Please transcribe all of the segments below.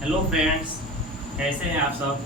Hello friends, कैसे हैं आप सब।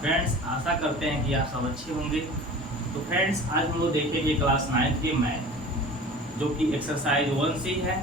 फ्रेंड्स, आशा करते हैं कि आप सब अच्छे होंगे। तो फ्रेंड्स, आज हम लोग देखेंगे क्लास 9 के मैथ, जो कि एक्सरसाइज 1 से है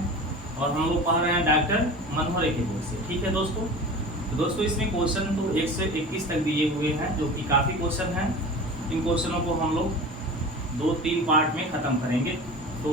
और हम लोग पढ़ रहे हैं डॉक्टर मनोहर के बुक से। ठीक है दोस्तों। तो दोस्तों, इसमें क्वेश्चन तो 1 से 21 तक दिए हुए हैं, जो कि काफ़ी क्वेश्चन हैं। इन क्वेश्चनों को हम लोग 2-3 पार्ट में ख़त्म करेंगे। तो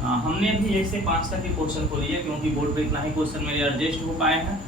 हमने अभी 1 से 5 तक के क्वेश्चन को लिया, क्योंकि बोर्ड पे इतना ही क्वेश्चन मेरे एडजस्ट हो पाए हैं।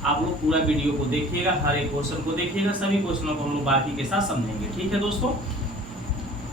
आप लोग पूरा वीडियो को देखिएगा, हर एक क्वेश्चन को देखिएगा, सभी क्वेश्चनों को हम लोग बाकी के साथ समझेंगे। ठीक है दोस्तों।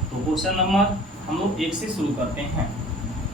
तो क्वेश्चन नंबर हम लोग 1 से शुरू करते हैं।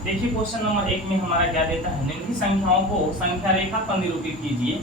देखिए, क्वेश्चन नंबर 1 में हमारा क्या देता है, निम्नलिखित संख्याओं को संख्या रेखा पर निरूपित कीजिए।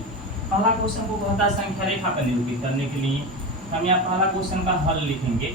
पहला क्वेश्चन को कहता है संख्या रेखा पर निरूपित करने के लिए हम यहाँ पहला क्वेश्चन का हल लिखेंगे।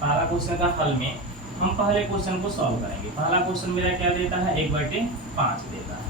पहला क्वेश्चन का हल में हम पहले क्वेश्चन को सॉल्व करेंगे। पहला क्वेश्चन मेरा क्या देता है, 1/5 देता है।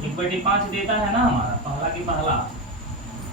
1/5 देता है ना हमारा पहला की पहला।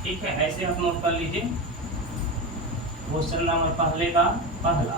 ठीक है, ऐसे आप नोट कर लीजिए। क्वेश्चन नंबर पहले का पहला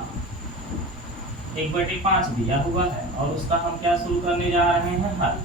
1/5 दिया हुआ है और उसका हम क्या शुरू करने जा रहे हैं, हल।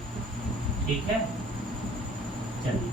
ठीक है, चलिए।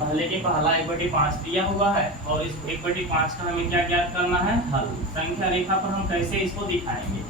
पहले के पहला 1/5 दिया हुआ है और इस 1/5 का हमें क्या ज्ञात करना है, हल। संख्या रेखा पर हम कैसे इसको दिखाएंगे।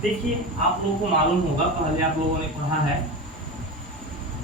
देखिए, आप लोगों को मालूम होगा, पहले आप लोगों ने पढ़ा है।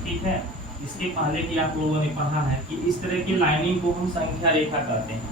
ठीक है, इसके पहले की आप लोगों ने पढ़ा है कि इस तरह की लाइनिंग को हम संख्या रेखा कहते हैं,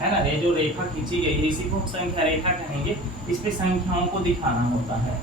है ना। ये जो रेखा खींची गई है इसी को हम संख्या रेखा कहेंगे। इस पे संख्याओं को दिखाना होता है।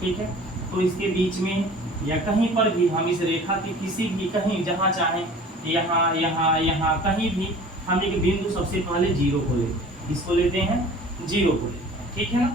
ठीक है, तो इसके बीच में या कहीं पर भी हम इस रेखा की किसी भी कहीं जहाँ चाहें, यहाँ यहाँ यहाँ कहीं भी हम एक बिंदु सबसे पहले 0 को लेते हैं। इसको लेते हैं, 0 को लेते हैं। ठीक है ना।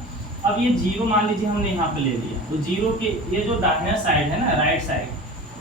अब ये 0 मान लीजिए हमने यहाँ पे ले लिया, तो 0 के ये जो दाहिना साइड है ना, राइट साइड,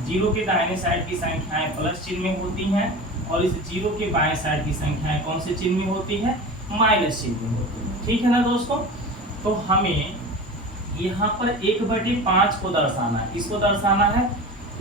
0 के दाहिने साइड की संख्याएं प्लस चिन्ह में होती हैं और इस 0 के बाएं साइड की संख्याएं कौन से चिन्ह में होती है, माइनस चिन्ह में होती है। ठीक है ना दोस्तों। तो हमें यहाँ पर 1/5 को दर्शाना है। किसको दर्शाना है,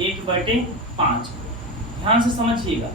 1/5 को। ध्यान से समझिएगा,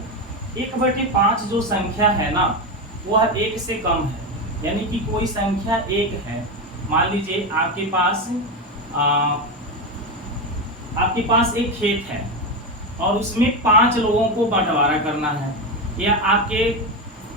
1/5 जो संख्या है ना, वह 1 से कम है। यानी कि कोई संख्या 1 है। मान लीजिए आपके पास एक खेत है और उसमें 5 लोगों को बंटवारा करना है, या आपके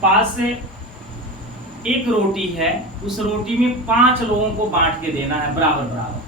पास एक रोटी है, उस रोटी में 5 लोगों को बांट के देना है बराबर बराबर।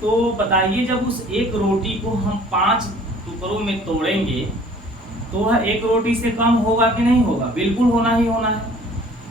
तो बताइए, जब उस एक रोटी को हम 5 टुकड़ों में तोड़ेंगे तो वह एक रोटी से कम होगा कि नहीं होगा, बिल्कुल होना ही होना है।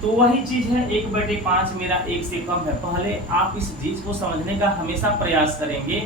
तो वही चीज है, 1/5 मेरा 1 से कम है। पहले आप इस चीज को समझने का हमेशा प्रयास करेंगे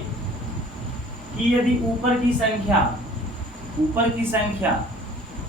कि यदि ऊपर की संख्या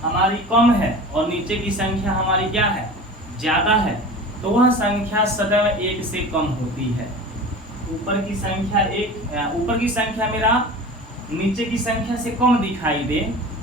हमारी कम है और नीचे की संख्या हमारी क्या है, ज्यादा है, तो वह संख्या सदैव 1 से कम होती है। ऊपर की संख्या मेरा नीचे की संख्या से कम दिखाई दे।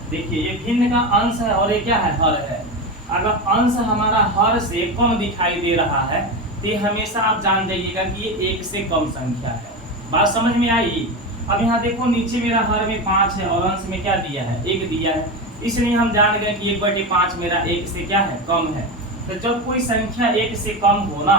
देखिए, ये भिन्न का अंश है और ये क्या है, हर है। अगर अंश हमारा हर से कम दिखाई दे रहा है तो ये हमेशा आप जान जाइएगा कि ये 1 से कम संख्या है। बात समझ में आई। अब यहाँ देखो, नीचे मेरा हर में 5 है और अंश में क्या दिया है, 1 दिया है। इसलिए हम जान गए कि 1/5 मेरा 1 से क्या है, कम है। तो जब कोई संख्या 1 से कम हो ना,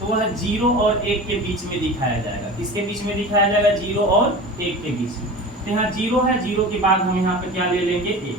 तो वह 0 और 1 के बीच में दिखाया जाएगा। किसके बीच में दिखाया जाएगा, 0 और 1 के बीच में। तो यहाँ 0 है, 0 के बाद हम यहाँ पे क्या ले लेंगे, 1।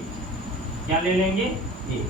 क्या ले लेंगे, 1।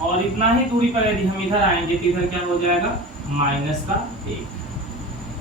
और इतना ही दूरी पर यदि हम इधर आएंगे तो इधर क्या हो जाएगा, -1।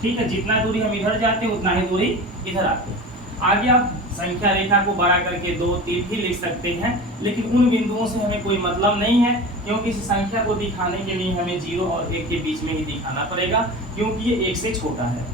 ठीक है, जितना दूरी हम इधर जाते हैं उतना ही दूरी इधर आते हैं। आगे आप संख्या रेखा को बड़ा करके 2, 3 भी लिख सकते हैं, लेकिन उन बिंदुओं से हमें कोई मतलब नहीं है, क्योंकि इस संख्या को दिखाने के लिए हमें 0 और 1 के बीच में ही दिखाना पड़ेगा, क्योंकि ये 1 से छोटा है।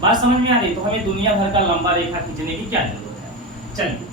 बात समझ में आ रही। तो हमें दुनिया भर का लंबा रेखा खींचने की क्या जरूरत है। चलिए,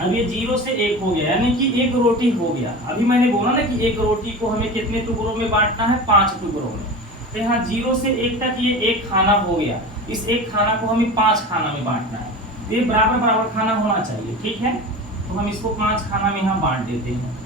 अब ये 0 से 1 हो गया, यानी कि एक रोटी हो गया। अभी मैंने बोला ना कि एक रोटी को हमें कितने टुकड़ों में बांटना है, 5 टुकड़ों में। तो यहाँ 0 से 1 तक ये एक खाना हो गया। इस एक खाना को हमें 5 खाना में बांटना है। ये बराबर बराबर खाना होना चाहिए। ठीक है, तो हम इसको 5 खाना में यहाँ बांट देते हैं।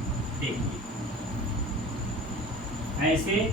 देखिए, ऐसे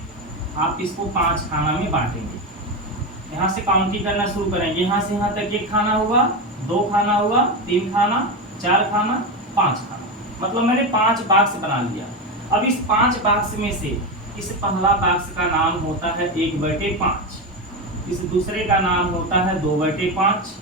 आप इसको 5 खाना में बांटेंगे। यहाँ से काउंटिंग करना शुरू करेंगे। यहाँ से यहाँ तक 1 खाना हुआ, 2 खाना हुआ, 3 खाना, 4 खाना, 5 खाना। मतलब मैंने 5 बॉक्स बना लिया। अब इस 5 बॉक्स में से इस पहला बॉक्स का नाम होता है 1/5, इस दूसरे का नाम होता है 2/5,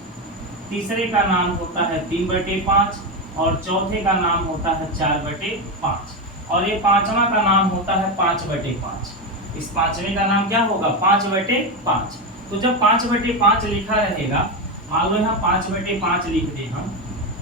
तीसरे का नाम होता है 3/5 और चौथे का नाम होता है 4/5 और ये पांचवा का नाम होता है 5/5। इस पांचवें का नाम क्या होगा 5/5। तो जब 5/5 लिखा रहेगा, मान लो यहाँ 5/5 लिख दे हम,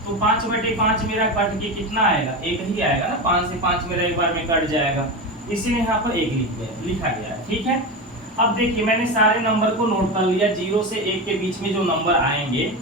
तो 5/5 मेरा कट के कितना आएगा, एक ही आएगा ना, 5 से 5 मेरा एक बार में कट जाएगा, इसीलिए यहाँ पर एक लिखा गया है। ठीक है, अब देखिए मैंने सारे नंबर को नोट कर लिया, 0 से 1 के बीच में जो नंबर आएंगे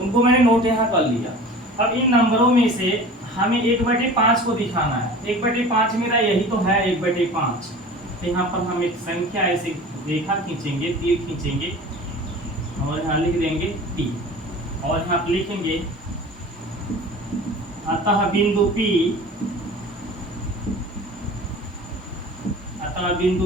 उनको मैंने नोट यहाँ कर लिया। अब इन नंबरों में से हमें 1/5 को दिखाना है। 1/5 मेरा यही तो है 1/5। तो यहाँ पर हम एक संख्या ऐसे रेखा खींचेंगे, तीर खींचेंगे और यहाँ लिख देंगे 3 और यहाँ लिखेंगे अतः बिंदु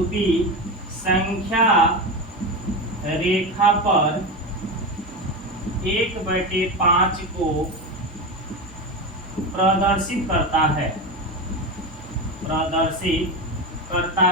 P संख्या रेखा पर 1/5 को प्रदर्शित करता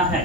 है।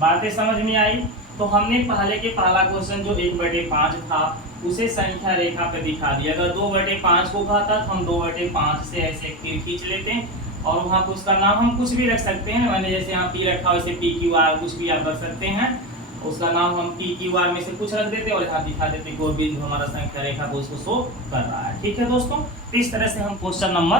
बातें समझ में आई? तो हमने पहला क्वेश्चन जो 1/5 था उसे संख्या रेखा पे दिखा दिया। अगर 2/5 को कहता तो हम 2/5 से ऐसे एक तीर खींच लेते हैं और वहां पर उसका नाम हम कुछ भी रख सकते हैं। मैंने जैसे यहाँ P रखा वैसे PQR कुछ भी आप रख सकते हैं, उसका नाम हम PQR में से कुछ रख देते और यहाँ दिखा देते कोई बिंदु हमारा संख्या रेखा को उसको शो कर रहा है। ठीक है दोस्तों, तो इस तरह से हम क्वेश्चन नंबर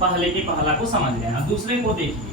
पहला को समझ गए। अब दूसरे को देखिए,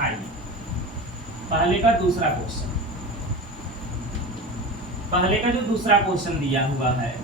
आइए पहले का दूसरा क्वेश्चन। पहले का जो दूसरा क्वेश्चन दिया हुआ है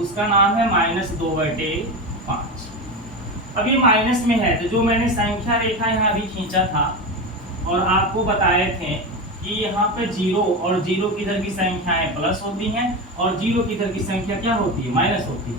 उसका नाम है -2/5। अब ये माइनस में है, तो जो मैंने संख्या रेखा यहाँ भी खींचा था और आपको बताए थे कि यहाँ पे 0 और 0 किधर की संख्याएं प्लस होती हैं और 0 किधर की संख्या क्या होती है, माइनस होती है।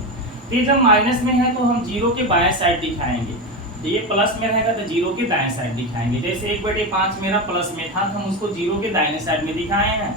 तो ये जब माइनस में है तो हम 0 के बाएं साइड दिखाएंगे, तो ये प्लस में रहेगा तो 0 के दाएं साइड दिखाएंगे। जैसे 1/5 मेरा प्लस में था तो हम उसको 0 के दाहिने साइड में दिखाए हैं,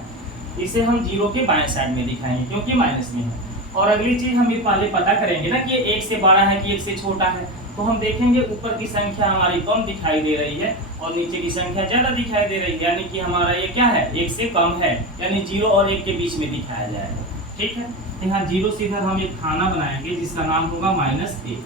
इसे हम 0 के बाएं साइड में दिखाएंगे क्योंकि माइनस में है। और अगली चीज हम ये पहले पता करेंगे ना कि 1 से बड़ा है कि 1 से छोटा है, तो हम देखेंगे ऊपर की संख्या हमारी कम दिखाई दे रही है और नीचे की संख्या ज्यादा दिखाई दे रही है, यानी कि हमारा ये क्या है 1 से कम है, यानी 0 और 1 के बीच में दिखाया जाएगा। ठीक है, तो यहाँ 0 से इधर हम एक खाना बनाएंगे जिसका नाम होगा -1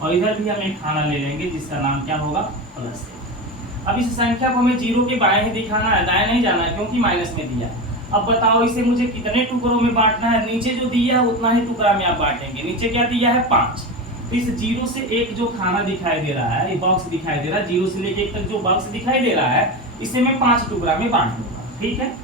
और इधर भी हम एक खाना ले लेंगे जिसका नाम क्या होगा +1। अब इस संख्या को हमें 0 के बाएं ही दिखाना है, दाएं नहीं जाना है क्योंकि माइनस में दिया। अब बताओ इसे मुझे कितने टुकड़ों में बांटना है, नीचे जो दिया है उतना ही टुकड़ा में आप बांटेंगे। नीचे क्या दिया है 5, तो इस 0 से 1 जो खाना दिखाई दे रहा है, ये बॉक्स दिखाई दे रहा है, 0 से लेके 1 तक जो बॉक्स दिखाई दे रहा है इसे मैं 5 टुकड़ा में बांट दूंगा। ठीक है,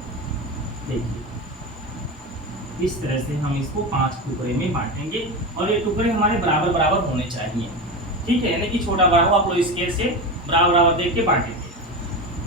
देखिए इस तरह से हम इसको 5 टुकड़े में बांटेंगे और ये टुकड़े हमारे बराबर बराबर होने चाहिए। ठीक है, यानी कि छोटा बड़ा हो, आप लोग स्केल से बराबर बराबर देख के बांटेंगे।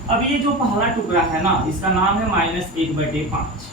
अब ये जो पहला टुकड़ा है ना, इसका नाम है -1/5।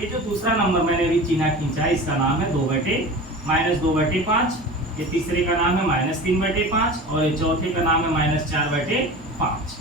ये जो दूसरा नंबर मैंने अभी चिन्ह खींचा है इसका नाम है -2/5। ये तीसरे का नाम है -3/5 और ये चौथे का नाम है -4/5।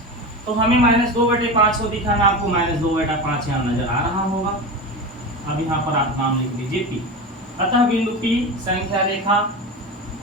तो हमें -2/5 को दिखाना, आपको -2/5 यहाँ नजर आ रहा होगा। अब यहाँ पर आप नाम लिख लीजिए P। अतः बिंदु P संख्या रेखा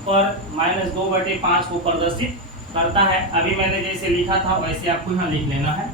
पर -2/5 को प्रदर्शित करता है। अभी मैंने जैसे लिखा था वैसे आपको यहाँ लिख लेना है,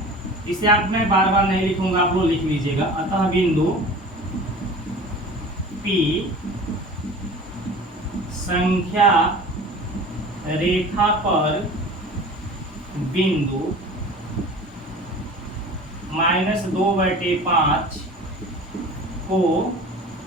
इसे आप मैं बार बार नहीं लिखूंगा, आप लोग लिख लीजिएगा। अतः बिंदु P संख्या रेखा पर बिंदु -2/5 को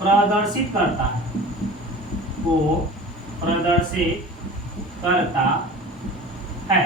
प्रदर्शित करता है।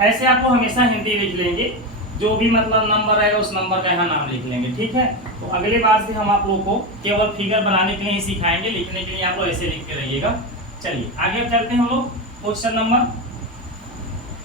ऐसे आपको हमेशा हिंदी लिख लेंगे, जो भी मतलब नंबर रहेगा उस नंबर का यहाँ नाम लिख लेंगे। ठीक है, तो अगले बार से हम आप लोगों को केवल फिगर बनाने के लिए ही सिखाएंगे, लिखने के लिए आप लोग ऐसे लिखते रहिएगा। चलिए आगे अब चलते हैं हम लोग क्वेश्चन नंबर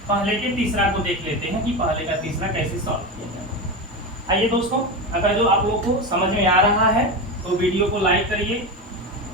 पहले के तीसरा को देख लेते हैं कि पहले का तीसरा कैसे सॉल्व किया जाए। आइए दोस्तों, अगर जो आप लोगों को समझ में आ रहा है तो वीडियो को लाइक करिए,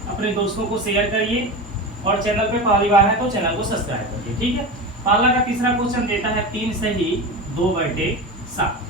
अपने दोस्तों को शेयर करिए और चैनल पे पहली बार है तो चैनल को सब्सक्राइब करिए। ठीक है, पहला का तीसरा क्वेश्चन देता है 3 सही 2/7।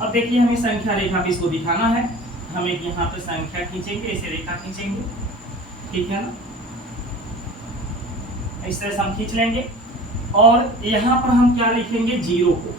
अब देखिए हमें संख्या रेखा भी इसको दिखाना है, हम एक यहाँ पे संख्या खींचेंगे, ऐसे रेखा खींचेंगे। ठीक है ना, इस तरह से हम खींच लेंगे और यहाँ पर हम क्या लिखेंगे 0 को।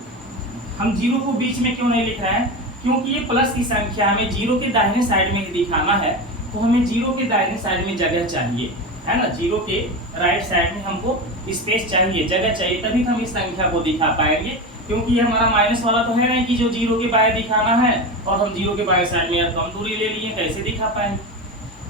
हम 0 को बीच में क्यों नहीं लिख रहे हैं, क्योंकि ये प्लस की संख्या हमें जीरो के दाहिने साइड में ही दिखाना है, तो हमें जीरो के दाहिने साइड में जगह चाहिए, है ना। जीरो के राइट साइड में हमको स्पेस चाहिए, जगह चाहिए, तभी हम इस संख्या को दिखा पाएंगे। क्योंकि ये हमारा माइनस वाला तो है नहीं कि जो जीरो के बाएं दिखाना है, और हम जीरो के बाएं साइड में यार कम दूरी ले लिए, कैसे दिखा पाएंगे,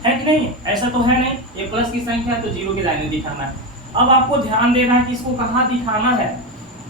है कि नहीं। ऐसा तो है नहीं, ये प्लस की संख्या है तो जीरो के दाहिने दिखाना है। अब आपको ध्यान देना है कि इसको कहाँ दिखाना है,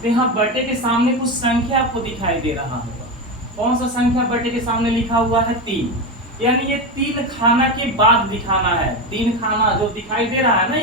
तो यहाँ बटे के सामने कुछ संख्या आपको दिखाई दे रहा होगा। कौन सा संख्या बटे के सामने लिखा हुआ है? 3, यानी ये 3 खाना के बाद दिखाना है। 3 खाना जो दिखाई दे रहा है ना,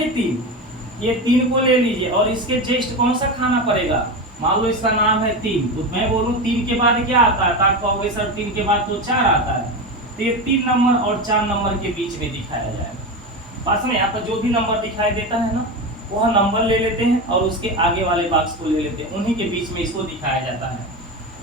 ये 3 को ले लीजिए, और इसके जस्ट कौन सा खाना पड़ेगा, मान लो इसका नाम है 3, तो मैं बोलूँ 3 के बाद क्या आता है, तो आप कहोगे सर 3 के बाद तो 4 आता है, तो ये 3 नंबर और 4 नंबर के बीच में दिखाया जाएगा। पास में यहाँ पर जो भी नंबर दिखाई देता है ना, वह नंबर ले लेते हैं और उसके आगे वाले बॉक्स को ले लेते हैं, उन्हीं के बीच में इसको दिखाया जाता है।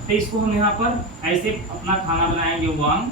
तो इसको हम यहाँ पर ऐसे अपना खाना बनाएंगे 1,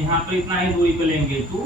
यहाँ पर इतना ही दूरी पे लेंगे 2,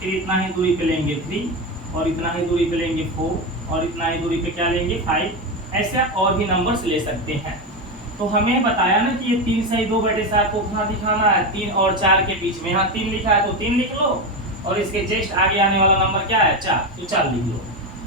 फिर इतना ही दूरी पे लेंगे 3, और इतना ही दूरी पे लेंगे 4, और इतना ही दूरी पे क्या लेंगे 5, ऐसे और भी नंबर्स ले सकते हैं। तो हमें बताया ना कि ये 3 सही 2/7 को कहाँ दिखाना है, 3 और 4 के बीच में। यहाँ 3 लिखा है तो 3 लिख लो, और इसके जस्ट आगे आने वाला नंबर क्या है 4, तो 4 लिख लो।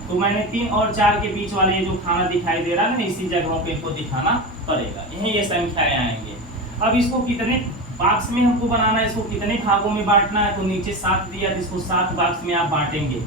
तो मैंने 3 और 4 के बीच वाले ये जो खाना दिखाई दे रहा है ना, इसी जगहों पे इनको दिखाना पड़ेगा, यही ये संख्याएं आएंगे। अब इसको कितने बॉक्स में हमको बनाना है, इसको कितने भागों में बांटना है, तो नीचे 7 दिया, तो इसको 7 बॉक्स में आप बांटेंगे,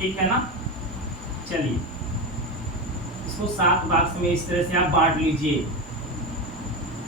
ठीक है ना। चलिए इसको 7 बॉक्स में इस तरह से आप बांट लीजिए,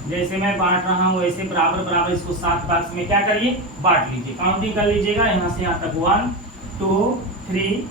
जैसे मैं बांट रहा हूँ वैसे बराबर बराबर इसको 7 बॉक्स में क्या करिए, बांट लीजिए। काउंटिंग कर लीजिएगा यहाँ से यहाँ तक, 1 2 3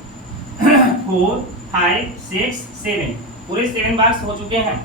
4 5 6 7, पूरे 7 बॉक्स हो चुके हैं।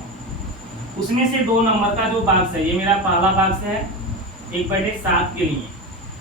उसमें से 2 नंबर का जो बॉक्स है, ये मेरा पहला बॉक्स है 1/7 के लिए,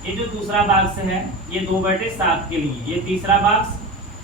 ये जो दूसरा बॉक्स है ये 2/7 के लिए, ये तीसरा बॉक्स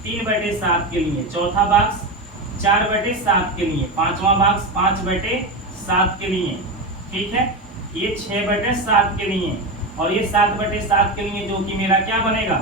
3/7 के लिए, चौथा बॉक्स 4/7 के लिए, पांचवा बॉक्स 5/7 के लिए, ठीक है। ये 6/7 के लिए, और ये 7/7 के लिए, जो कि मेरा क्या बनेगा,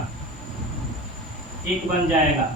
1 बन जाएगा,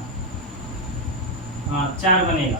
हाँ 4 बनेगा।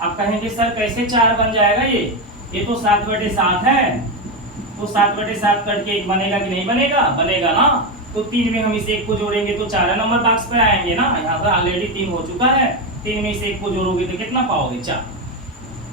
आप कहेंगे सर कैसे 4 बन जाएगा, ये तो 7/7 है, तो 7/7 करके 1 बनेगा कि नहीं बनेगा, बनेगा ना। तो 3 में हम इस 1 को जोड़ेंगे तो 4 नंबर बॉक्स पे आएंगे ना, यहाँ पर ऑलरेडी 3 हो चुका है, 3 में से 1 को जोड़ोगे तो कितना पाओगे, 4।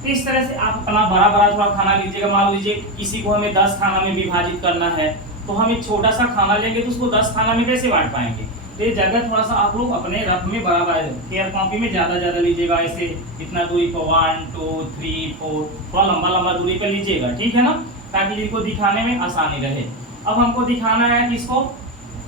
तो इस तरह से आप अपना बड़ा बड़ा थोड़ा खाना लीजिएगा। मान लीजिए किसी को हमें 10 खाना में विभाजित करना है, तो हम एक छोटा सा खाना लेंगे, तो उसको 10 खाना में कैसे बांट पाएंगे। तो ये जगह थोड़ा सा आप लोग अपने रफ में बराबर केयर कॉपी में ज्यादा लीजिएगा, ऐसे इतना दूरी पर 1 2 3 4 थोड़ा लंबा दूरी पर लीजिएगा, ठीक है ना, ताकि इनको दिखाने में आसानी रहे। अब हमको दिखाना है कि इसको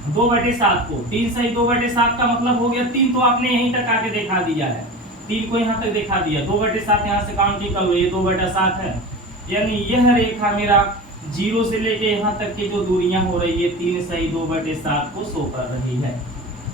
2/7 को, 3 सही 2/7 का मतलब हो गया 3, तो आपने यहीं तक आके दिखा दिया है, 3 को यहाँ तक दिखा दिया, 2/7 यहाँ से काउंटिंग कर लो, ये 2/7 है, यानी यह रेखा मेरा 0 से लेके यहाँ तक की जो दूरियां हो रही है 3 सही 2/7 को शो कर रही है,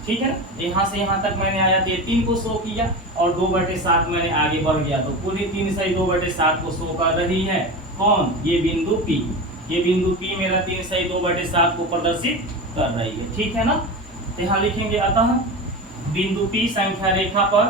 ठीक है। यहाँ से यहाँ तक मैंने आया तो ये 3 को शो किया, और 2/7 मैंने आगे बढ़ गया, तो पूरी 3 सही 2/7 को शो कर रही है। कौन, ये बिंदु P, ये बिंदु P मेरा 3 सही 2/7 को प्रदर्शित कर रही है, ठीक है ना। तो यहाँ लिखेंगे अतः बिंदु P संख्या रेखा पर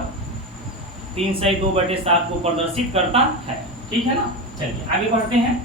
3 सही 2/7 को प्रदर्शित करता है, ठीक है ना। चलिए आगे बढ़ते हैं,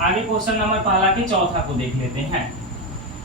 आगे क्वेश्चन नंबर पहला के चौथा को देख लेते हैं।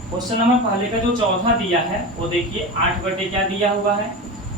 क्वेश्चन नंबर पहले का जो चौथा दिया है वो देखिए 8 क्या दिया हुआ है,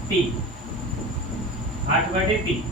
3, 8/3।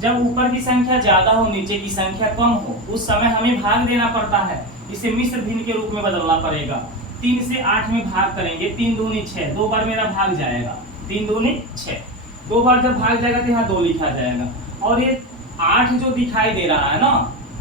जब ऊपर की संख्या ज्यादा हो नीचे की संख्या कम हो, उस समय हमें भाग देना पड़ता है, इसे मिश्र भिन्न के रूप में बदलना पड़ेगा। 3 से 8 में भाग करेंगे, 3 दूनी 6, 2 बार मेरा भाग जाएगा, 3 दूनी 6, 2 बार जब भाग जाएगा तो यहाँ 2 लिखा जाएगा, और ये 8 जो दिखाई दे रहा है ना,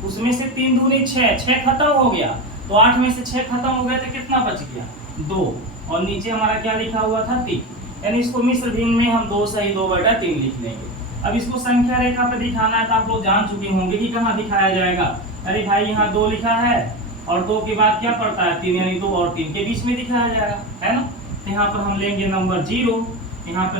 उसमें से 3 दूनी 6, 6 खत्म हो गया, तो 8 में से 6 खत्म हो गया तो कितना बच गया, 2, और नीचे हमारा क्या लिखा हुआ था 3, यानी इसको मिश्र भिन्न में हम 2 सही 2/3 लिख लेंगे। अब इसको संख्या रेखा पे दिखाना है, तो आप लोग जान चुके होंगे कि कहाँ दिखाया जाएगा। अरे भाई यहाँ 2 लिखा है, और 2 के बाद क्या पड़ता है 3, यानी 2 और 3 के बीच में दिखाया जाएगा, है ना। तो यहाँ पर हम लेंगे नंबर 0, यहाँ पे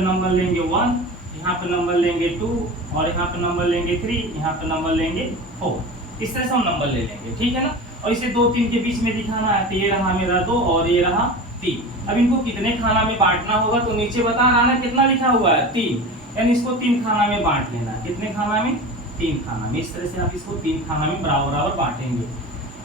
नंबर लेंगे 1, यहाँ पे नंबर लेंगे 2, और यहाँ पे नंबर लेंगे 3, यहाँ पे नंबर लेंगे 4, इस तरह से हम नंबर ले लेंगे, ठीक है ना। और इसे 2 3 के बीच में दिखाना है, तो ये रहा मेरा 2 और ये रहा 3। अब इनको कितने खाना में बांटना होगा, तो नीचे बता रहा है कितना लिखा हुआ है 3, यानी इसको 3 खाना में बांट लेना है। कितने खाना में, 3 खाना में। इस तरह से आप इसको 3 खाना में बराबर बराबर बांटेंगे।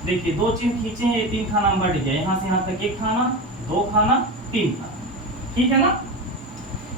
देखिए 2 चिन्ह खींचे हैं, ये 3 खाना में बढ़ गया, यहाँ से यहाँ तक 1 खाना, 2 खाना, 3 खाना, ठीक है ना।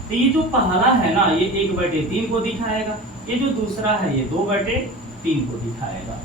तो ये जो पहला है ना, ये 1/3 को दिखाएगा, ये जो दूसरा है ये 2/3 को दिखाएगा,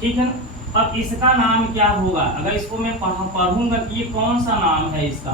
ठीक है ना। अब इसका नाम क्या होगा, अगर इसको मैं पढ़ूंगा कि ये कौन सा नाम है इसका,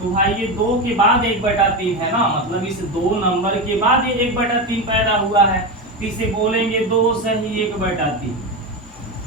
तो भाई ये 2 के बाद 1/3 है ना, मतलब इस 2 नंबर के बाद ये 1/3 पैदा हुआ है, तो इसे बोलेंगे 2 सही 1/3।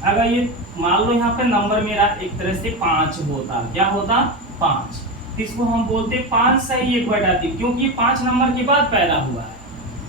अगर ये मान लो यहाँ पे नंबर मेरा एक तरह से 5 होता, क्या होता 5, तो इसको हम बोलते 5 सही 1/3, क्योंकि ये 5 नंबर के बाद पैदा हुआ है।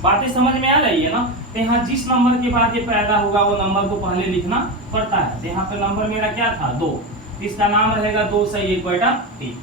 बातें समझ में आ रही है ना। तो यहाँ जिस नंबर के बाद ये पैदा होगा वो नंबर को पहले लिखना पड़ता है। तो यहाँ पे नंबर मेरा क्या था 2, इसका नाम रहेगा 2 सही 1/3।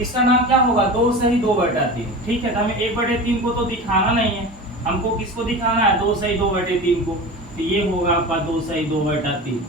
इसका नाम क्या होगा 2 सही 2/3, ठीक है। तो हमें 1/3 को तो दिखाना नहीं है, हमको किसको दिखाना है 2 सही 2/3 को। तो ये होगा आपका 2 सही 2/3,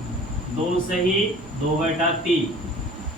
2 सही 2/3,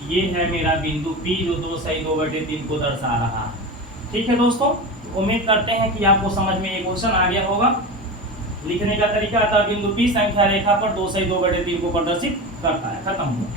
ये है मेरा बिंदु P जो 2 सही 2/3 को दर्शा रहा है, ठीक है दोस्तों। उम्मीद करते हैं कि आपको समझ में ये क्वेश्चन आ गया होगा। लिखने का तरीका था बिंदु P संख्या रेखा पर 2 सही 2/3 को प्रदर्शित करता है, खत्म हुआ।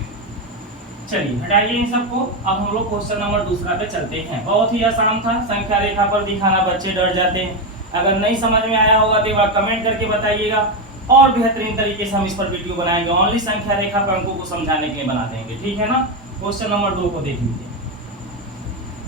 चलिए हटाइए इन सबको, अब हम लोग क्वेश्चन नंबर दूसरा पे चलते हैं। बहुत ही आसान था, संख्या रेखा पर दिखाना, बच्चे डर जाते हैं। अगर नहीं समझ में आया होगा तो एक बार कमेंट करके बताइएगा, और बेहतरीन तरीके से हम इस पर वीडियो बनाएंगे। ओनली संख्या रेखा पर अंकों को समझाने के लिए बना देंगे, ठीक है ना। क्वेश्चन नंबर 2 को देख लीजिए।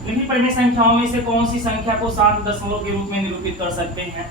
निम्न परिमेय संख्याओं में से कौन सी संख्या को शांत दशमलव के रूप में निरूपित कर सकते हैं।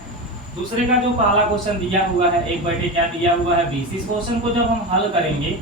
दूसरे का जो पहला क्वेश्चन दिया हुआ है 1/, क्या दिया हुआ है 20। इस क्वेश्चन को जब हम हल करेंगे,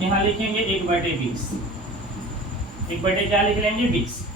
यहाँ लिखेंगे 1/20, 1/, क्या लिख लेंगे 20,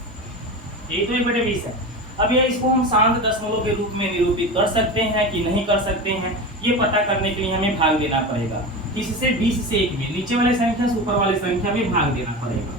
ये तो 1/20 है। अब ये इसको हम शांत दशमलव के रूप में निरूपित कर सकते हैं कि नहीं कर सकते हैं, ये पता करने के लिए हमें भाग देना पड़ेगा। किससे 20 से 1 में, नीचे वाले संख्या से ऊपर वाले संख्या में भाग देना पड़ेगा,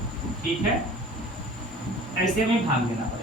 ठीक है। ऐसे में भाग देना पड़ेगा।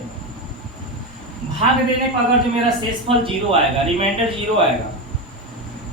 भाग देने पर अगर जो मेरा शेषफल 0 आएगा, रिमाइंडर 0 आएगा,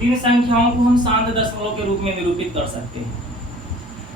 इन संख्याओं को हम शांत दशमलव के रूप में निरूपित कर सकते हैं।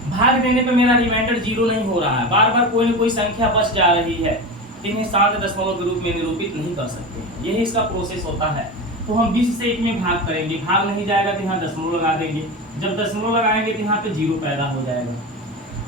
भाग देने पर मेरा रिमाइंडर 0 नहीं हो रहा है, बार बार कोई न कोई संख्या बच जा रही है, इन्हें शांत दशमलव के रूप में निरूपित नहीं कर सकते। यही इसका प्रोसेस होता है। तो हम 20 से 1 में भाग करेंगे, भाग नहीं जाएगा तो यहाँ दशमलव लगा देंगे, जब दशमलव लगाएंगे तो यहाँ पे 0 पैदा हो जाएगा।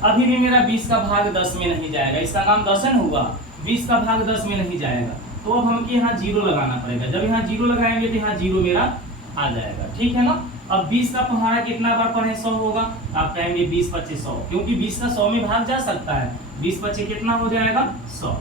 अभी भी मेरा 20 का भाग 10 में नहीं जाएगा, इसका नाम दशन हुआ, 20 का भाग 10 में नहीं जाएगा, तो अब हमको यहाँ 0 लगाना पड़ेगा। जब यहाँ 0 लगाएंगे तो यहाँ 0 मेरा आ जाएगा, ठीक है ना। अब 20 का पहाड़ा कितना बार पढ़े 100 होगा, आप कहेंगे 20 25 100, क्योंकि 20 का 100 में भाग जा सकता है। 20 25 कितना हो जाएगा 100,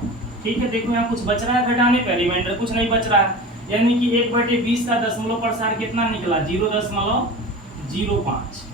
ठीक है। देखो यहाँ कुछ बच रहा है घटाने पर, रिमाइंडर कुछ नहीं बच रहा है, यानी कि 1/20 का दशमलव प्रसार कितना निकला 0.05,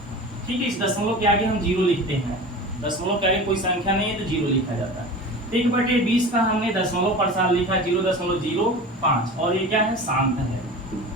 ठीक है। इस दशमलव के आगे हम 0 लिखते हैं, दशमलव के आगे कोई संख्या नहीं है तो 0 लिखा जाता है। 1/20 का हमने दशमलव प्रसार लिखा 0.05, और ये क्या है शांत है,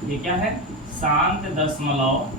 ये क्या है शांत दशमलव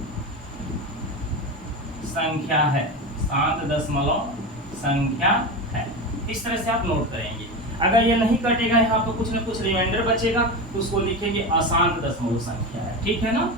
संख्या है, शांत दशमलव संख्या है। इस तरह से आप नोट करेंगे। अगर ये नहीं कटेगा, यहाँ पर कुछ न कुछ रिमाइंडर बचेगा, तो उसको लिखेंगे अशांत दशमलव संख्या है, ठीक है ना।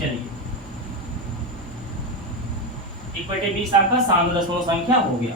चलिए 1/20 आपका शांत दशमलव संख्या हो गया।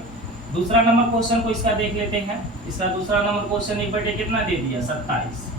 दूसरा नंबर क्वेश्चन को इसका देख लेते हैं। इसका दूसरा नंबर क्वेश्चन 1/, कितना दे दिया 27।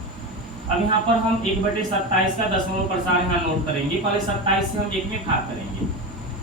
अब यहाँ पर हम 1/27 का दशमलव प्रसार यहाँ नोट करेंगे। पहले 27 से हम 1 में भाग करेंगे,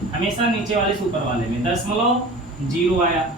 हमेशा नीचे वाले से ऊपर वाले में। दशमलव 0 आया,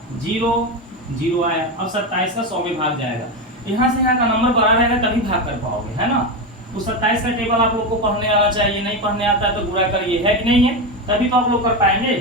0 आया, अब 27 का 100 में भाग जाएगा। यहाँ से यहाँ का नंबर बड़ा रहेगा तभी भाग कर पाओगे, है ना। तो 27 का टेबल आप लोग को पढ़ने आना चाहिए, नहीं पढ़ने आता है तो बुरा करिए, है कि नहीं है, तभी तो आप लोग कर पाएंगे।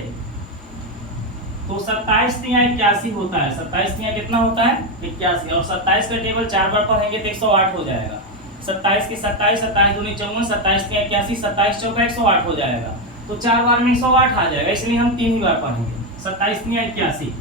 तो 27 × 81 होता है, 27 × कितना होता है 81, और 27 का टेबल 4 बार पढ़ेंगे तो 108 हो जाएगा। 27 की 27, 27 दूनी 54, 27 × 81, 27 चौका 108 हो जाएगा। तो 4 बार में 108 आ जाएगा, इसलिए हम 3 ही बार पढ़ेंगे। 27 × 81,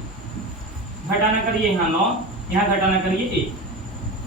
घटाना करिए यहाँ 9, यहाँ घटाना करिए 1,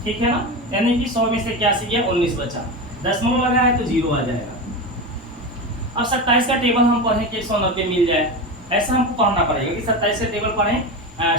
ठीक है ना। यानी कि 100 में से 81 गया 19 बचा, दशमलव लगा है तो 0 आ जाएगा। अब 27 का टेबल हम पढ़ें कि 190 मिल जाए, ऐसा हमको पढ़ना पड़ेगा कि 27 का टेबल पढ़ें,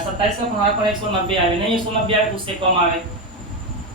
27 का पढ़ा पढ़े 190 आए, नहीं 190 आए तो उससे कम आए,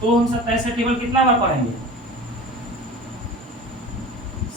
तो हम 27 का टेबल कितना बार पढ़ेंगे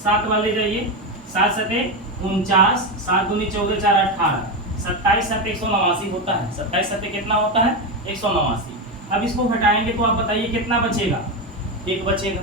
7 बार ले जाइए। 7 7 49, 7 दूनी 14, 4 18, 27 7 189 होता है। 27 7 कितना होता है 189। अब इसको घटाएंगे तो आप बताइए कितना बचेगा, 1 बचेगा।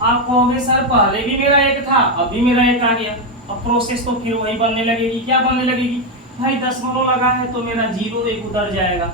आप कहोगे सर पहले भी मेरा 1 था, अभी मेरा 1 आ गया। अब प्रोसेस तो फिर वही बनने लगेगी। क्या बनने लगेगी भाई, दशमलव लगा है तो मेरा 0 1 उतर जाएगा,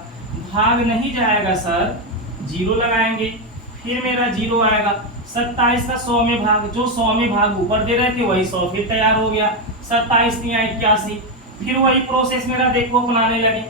भाग नहीं जाएगा सर, 0 लगाएंगे फिर मेरा 0 आएगा। 27 का 100 में भाग, जो 100 में भाग ऊपर दे रहे थे वही 100 फिर तैयार हो गया। 27 या 81, फिर वही प्रोसेस मेरा देखो अपनाने लगे।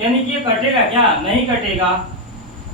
यानी कि ये कटेगा क्या, नहीं कटेगा।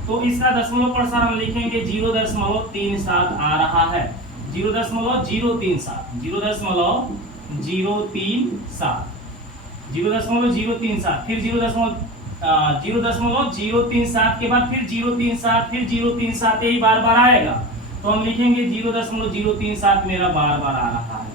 तो इसका दशमलव प्रसार हम लिखेंगे 0.37 आ रहा है, 0.037, 0.037, 0.037, फिर 0.037 के बाद फिर 037, फिर 037, यही बार बार आएगा। तो हम लिखेंगे 0.037 मेरा बार बार आ रहा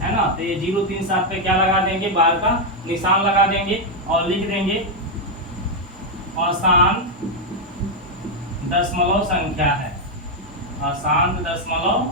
है ना। तो ये 037 पे क्या लगा देंगे, बार का निशान लगा देंगे और लिख देंगे अशांत दशमलव संख्या है, अशांत दशमलव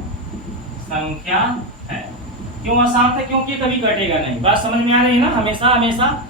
संख्या है। क्यों अशांत है, क्योंकि कभी कटेगा नहीं। बात समझ में आ रही है ना। हमेशा हमेशा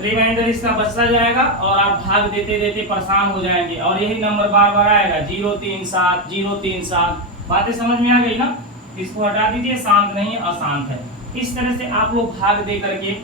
रिमाइंडर इसका बचता जाएगा और आप भाग देते देते परेशान हो जाएंगे और यही नंबर बार बार आएगा 037 037। बातें समझ में आ गई ना। इसको हटा दीजिए, शांत नहीं है, अशांत है। इस तरह से आप लोग भाग दे करके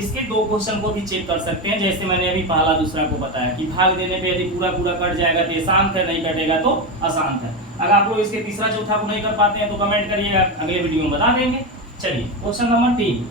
इसके 2 क्वेश्चन को भी चेक कर सकते हैं। जैसे मैंने अभी पहला दूसरा को बताया कि भाग देने पे यदि पूरा पूरा कट जाएगा तो ये शांत है, नहीं कटेगा तो अशांत है। अगर आप लोग इसके तीसरा चौथा को नहीं कर पाते हैं तो कमेंट करिएगा, अगले वीडियो में बता देंगे। चलिए क्वेश्चन नंबर 3।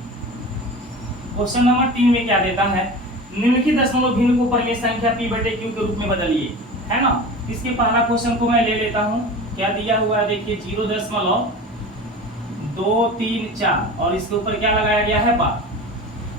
क्वेश्चन नंबर 3 में क्या देता है, निम्नलिखित दशमलव भिन्न को परिमेय संख्या p/q के रूप में बदलिए, है ना। इसके पहला क्वेश्चन को मैं ले लेता हूँ। क्या दिया हुआ है देखिए 0.234 और इसके ऊपर क्या लगाया गया है, बार।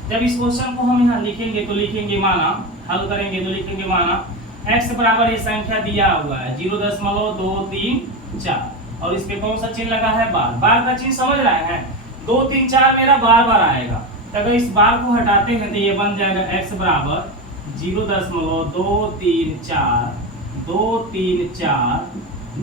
जब इस क्वेश्चन को हम यहाँ लिखेंगे तो लिखेंगे माना, हल करेंगे तो लिखेंगे माना x बराबर ये संख्या दिया हुआ है 0.234 और इस पे कौन सा चिन्ह लगा है, बार। बार का चिन्ह समझ रहे हैं, 2 3 4 मेरा बार बार आएगा। तो अगर इस बार को हटाते हैं तो ये बन जाएगा x बराबर 0.234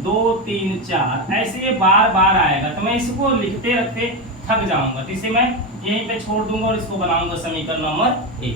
234 ऐसे ये बार बार आएगा। तो मैं इसको लिखते रखते थक जाऊंगा, तो इसे मैं यहीं पे छोड़ दूंगा और इसको बनाऊंगा समीकरण नंबर 1।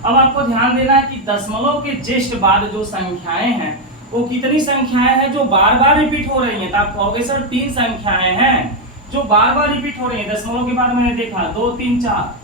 अब आपको ध्यान देना है कि दशमलव के जस्ट बाद जो संख्याएं हैं वो कितनी संख्याएं हैं जो बार बार रिपीट हो रही हैं। तो आप कहोगे सर 3 संख्याएं हैं जो बार बार रिपीट हो रही हैं। दशमलव के बाद मैंने देखा 2 3 4,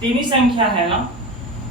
3 ही संख्या है ना,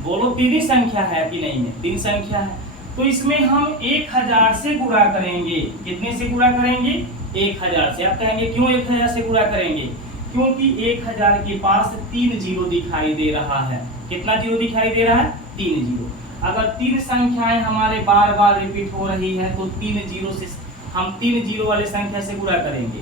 बोलो 3 ही संख्या है कि नहीं है, 3 संख्या है। तो इसमें हम 1000 से गुणा करेंगे। कितने से गुणा करेंगे, 1000 से। आप कहेंगे क्यों 1000 से गुणा करेंगे, क्योंकि 1000 के पास 3 जीरो दिखाई दे रहा है। कितना जीरो दिखाई दे रहा है, 3 जीरो। अगर 3 संख्याएं हमारे बार बार रिपीट हो रही है तो 3 जीरो से हम 3 जीरो वाले संख्या से गुणा करेंगे।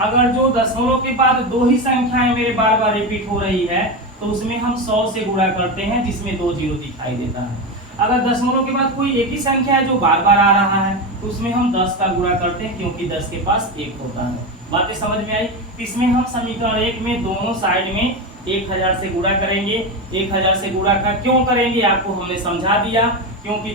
अगर जो दशमलव के बाद 2 ही संख्याएं मेरे बार बार रिपीट हो रही है तो उसमें हम 100 से गुणा करते हैं जिसमें 2 जीरो दिखाई देता है। अगर दशमलव के बाद कोई एक ही संख्या है जो बार बार आ रहा है तो उसमें हम 10 का गुणा करते हैं क्योंकि 10 के पास 1 होता है। बातें समझ में आई। इसमें हम समीकरण 1 में दोनों साइड में 1000 से गुणा करेंगे। 1000 से गुणा का क्यों करेंगे आपको हमने समझा दिया, क्योंकि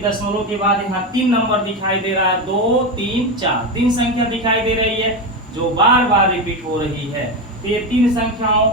दशमलव के बाद यहाँ 3 नंबर दिखाई दे रहा है, 2 3 4, 3 संख्या दिखाई दे रही है जो बार बार रिपीट हो रही है। तो ये 3 संख्याओं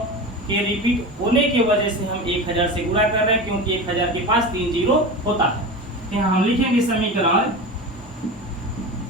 के रिपीट होने की वजह से हम 1000 से गुणा कर रहे हैं क्योंकि 1000 के पास 3 जीरो होता है। तो यहाँ हम लिखेंगे समीकरण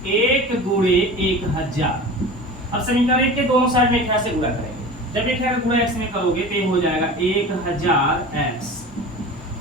1 गुणे 1000। अब समीकरण 1 के दोनों साइड में 1000 से गुणा करेंगे। जब 1000 का गुणा x में करोगे तो ये हो जाएगा 1000x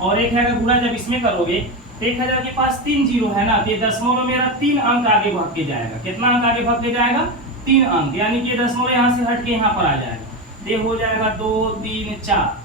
और 1000 का गुणा जब इसमें करोगे तो 1000 के पास 3 जीरो है ना, तो ये दशमलव मेरा 3 अंक आगे भाग के जाएगा। कितना अंक आगे भाग के जाएगा, 3 अंक, यानी कि ये दशमलव यहाँ से हट के यहाँ पर आ जाएगा। ये हो जाएगा 2 3 4,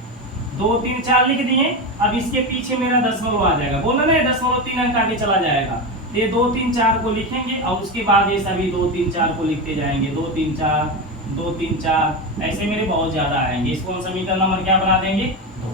2 3 4 लिख दिए। अब इसके पीछे मेरा दशमलव आ जाएगा, बोला ना दशमलव 3 अंक आगे चला जाएगा। ये 2 3 4 को लिखेंगे और उसके बाद ये सभी 2 3 4 को लिखते जाएंगे। 2 3 4 2 3 4 ऐसे मेरे बहुत ज्यादा आएंगे। इसको हम समीकरण नंबर क्या बना देंगे, 2।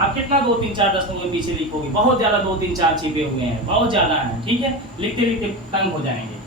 आप कितना 2 3 4 दशमलव पीछे लिखोगे, बहुत ज्यादा 2 3 4 छिपे हुए हैं, बहुत ज्यादा है। ठीक है, लिखते लिखते तंग हो जाएंगे।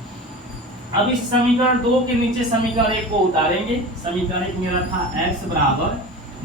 अब इस समीकरण 2 के नीचे समीकरण 1 को उतारेंगे। समीकरण 1 मेरा था x बराबर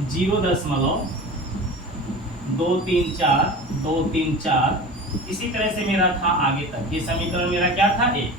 0.234 इसी तरह से मेरा था आगे तक। ये समीकरण मेरा क्या था, 1।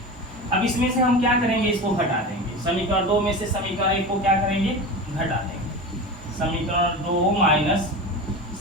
अब इसमें से हम क्या करेंगे, इसको घटा देंगे। समीकरण 2 में से समीकरण 1 को क्या करेंगे, घटा देंगे। समीकरण 2 माइनस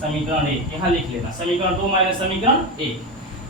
समीकरण 1 यहाँ लिख लेना। समीकरण 2 माइनस समीकरण 1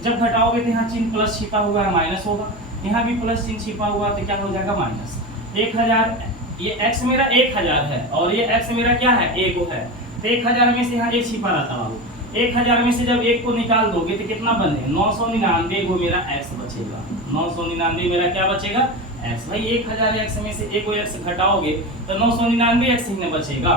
जब घटाओगे तो यहाँ चिन्ह प्लस छिपा हुआ है, माइनस होगा। यहाँ भी प्लस चिन्ह छिपा हुआ तो क्या हो जाएगा माइनस। 1000 ये x मेरा 1000 है और ये x मेरा क्या है 1 है, तो 1000 में से यहाँ 1 छिपा रहता बाबू। 1000 में से जब 1 को निकाल दोगे तो कितना बने 999 वो मेरा x बचेगा। 999 मेरा क्या बचेगा x। भाई 1000 x में से 1 x घटाओगे तो 999 x ही न बचेगा।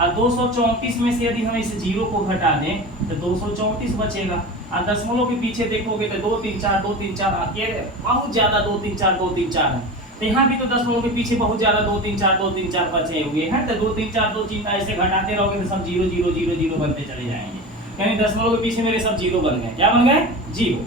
और 234 में से यदि हम इस 0 को घटा दें तो 234 बचेगा। और दशमलव के पीछे देखोगे तो 2 3 4 2 3 4 अकेले बहुत ज्यादा 2 3 4 2 3 4 है, तो यहाँ भी तो दशमलव के पीछे बहुत ज्यादा 2 3 4 2 3 4 बचे हुए हैं। तो 2 3 4 2 3 ऐसे घटाते रहोगे तो सब 0 0 0 0 बनते चले जाएंगे। यानी दशमलव के पीछे मेरे सब 0 बन गए। क्या बन गए 0।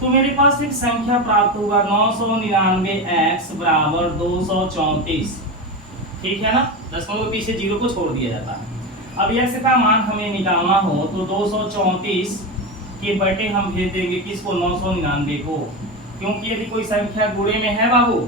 तो मेरे पास एक संख्या प्राप्त होगा 999x बराबर 234। ठीक है ना, दशमलव के पीछे 0 को छोड़ दिया जाता है। अब x का मान हमें निकालना हो तो 234 के बटे हम भेज देंगे किसको 999 को, क्योंकि यदि कोई संख्या गुणे में है बाबू,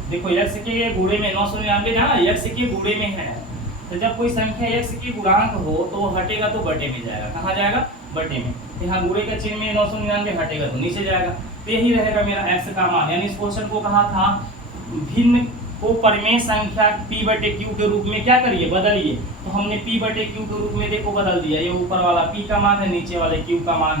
देखो x के गुणे में 999 ना x के गुणे में है, तो जब कोई संख्या x के गुणांक हो तो वो हटेगा तो बटे में जाएगा। कहाँ जाएगा बटे में। यहाँ गुणे का चिन्ह में 999 हटेगा तो नीचे जाएगा। तो यही रहेगा मेरा x का मान। यानी इस क्वेश्चन को कहा था भिन्न को परिमेय संख्या p/q के रूप में क्या करिए बदलिए, तो हमने p/q के रूप में देखो बदल दिया। ये ऊपर वाला p का मान है, नीचे वाले q का मान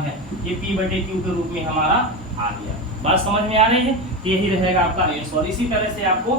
है, ये p/q के रूप में हमारा आ गया। बात समझ में आ रही है। यही रहेगा आपका आंसर। इसी तरह से आपको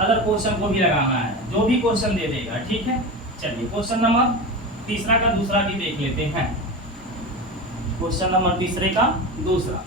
अदर क्वेश्चन को भी लगाना है, जो भी क्वेश्चन दे देगा। ठीक है, चलिए क्वेश्चन नंबर तीसरा का दूसरा भी देख लेते हैं। क्वेश्चन नंबर तीसरे का दूसरा,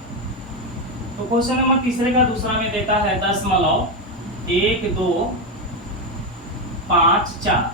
तो क्वेश्चन नंबर तीसरे का दूसरा में देता है 0.1254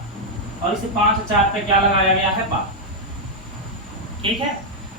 और इसे 5 4 पे क्या लगाया गया है 5। ठीक है,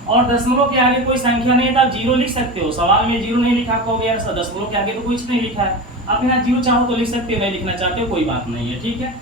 और दशमलव के आगे कोई संख्या नहीं है तो आप 0 लिख सकते हो। सवाल में 0 नहीं लिखा कहोगे यार सर दशमलव के आगे तो कुछ नहीं लिखा है। आप यहाँ 0 चाहो तो लिख सकते हो, नहीं लिखना चाहते हो कोई बात नहीं है। ठीक है,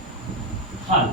हल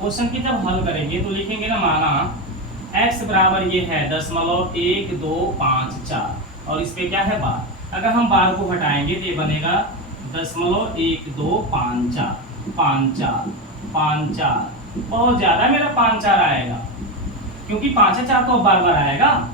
क्वेश्चन की जब हल करेंगे तो लिखेंगे ना माना x बराबर ये है 0.1254 और इस पे क्या है बार। अगर हम बार को हटाएंगे तो ये बनेगा 0.1254 54 बहुत ज्यादा मेरा 5 4 आएगा, क्योंकि 5 4 तो अब बार बार आएगा,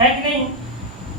है कि नहीं।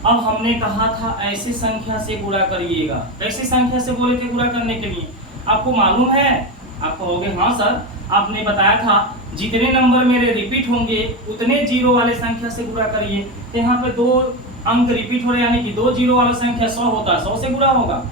अब हमने कहा था ऐसी संख्या से गुणा करिएगा। कैसी संख्या से बोले थे गुणा करने के लिए, आपको मालूम है। आप कहोगे हाँ सर आपने बताया था जितने नंबर मेरे रिपीट होंगे उतने 0 वाले संख्या से गुणा करिए। तो यहाँ पे 2 अंक रिपीट हो रहे, यानी कि 2 0 वाला संख्या 100 होता है, 100 से गुणा होगा।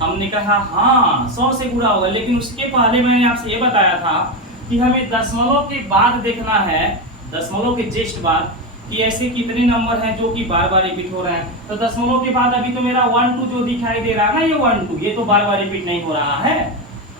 हमने कहा हाँ 100 से गुणा होगा, लेकिन उसके पहले मैंने आपसे ये बताया था कि हमें दशमलव के बाद देखना है, दशमलव के जस्ट बाद, कि ऐसे कितने नंबर हैं जो कि बार बार रिपीट हो रहे हैं। तो दशमलव के बाद अभी तो मेरा 1 2 जो दिखाई दे रहा है ना, ये 1 2 ये तो बार बार रिपीट नहीं हो रहा है।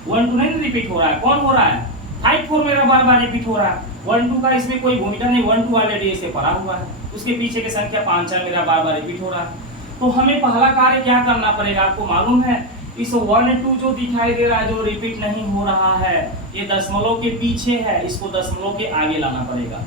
1 2 नहीं रिपीट हो रहा है, कौन हो रहा है 5 4 मेरा बार बार रिपीट हो रहा है। 1 2 का इसमें कोई भूमिका नहीं, 1 2 ऑलरेडी ऐसे पड़ा हुआ है, उसके पीछे की संख्या 5 4 मेरा बार बार रिपीट हो रहा है। तो हमें पहला कार्य क्या करना पड़ेगा, आपको मालूम है इस 1 2 जो दिखाई दे रहा है जो रिपीट नहीं हो रहा है, ये दशमलव के पीछे है, इसको दशमलव के आगे लाना पड़ेगा।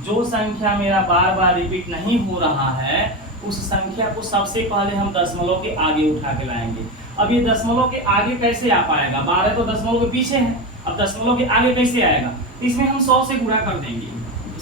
जो संख्या मेरा बार बार रिपीट नहीं हो रहा है उस संख्या को सबसे पहले हम दशमलव के आगे उठा के लाएंगे। अब ये दशमलव के आगे कैसे आ पाएगा, 12 तो दशमलव के पीछे है, अब दशमलव के आगे कैसे आएगा, इसमें हम 100 से गुणा कर देंगे,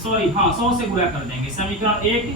सॉरी हाँ 100 से गुणा कर देंगे। समीकरण 1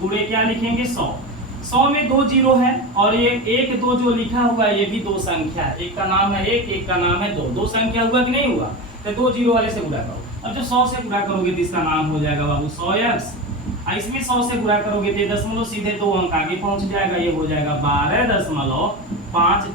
गुणे क्या लिखेंगे 100। 100 में 2 0 है और ये 1 2 जो लिखा हुआ है ये भी 2 संख्या है, एक का नाम है 1 एक का नाम है 2, 2 संख्या हुआ कि नहीं हुआ, तो 2 0 वाले से गुणा करो। अब जो 100 से गुणा करोगे तो इसका नाम हो जाएगा बाबू 100x, इसमें 100 से गुणा करोगे तो दशमलव सीधे 2 अंक आगे पहुंच जाएगा, ये हो जाएगा 12.54 5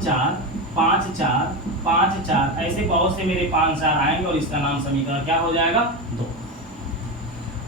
4 5 4, ऐसे बहुत से मेरे 5 4 आएंगे और इसका नाम समीकरण क्या हो जाएगा 2।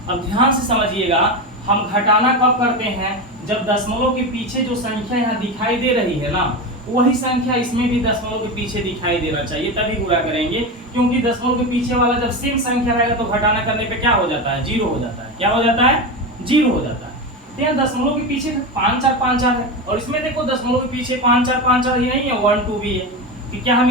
अब ध्यान से समझिएगा, हम घटाना कब करते हैं, जब दशमलव के पीछे जो संख्या यहाँ दिखाई दे रही है ना, वही संख्या इसमें भी दशमलव के पीछे दिखाई देना चाहिए, तभी गुणा करेंगे। क्योंकि दशमलव के पीछे वाला जब सेम संख्या रहेगा तो घटाना करने पे क्या हो जाता है 0 हो जाता है। क्या हो जाता है 0 हो जाता है। तो यहाँ दशमलव के पीछे 5 4 5 4 है और इसमें देखो दशमलव के पीछे 5 4 5 4 ही नहीं है, 1 2 भी है। कि क्या हम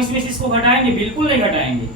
इसमें से इसको घटाएंगे, बिल्कुल नहीं घटाएंगे।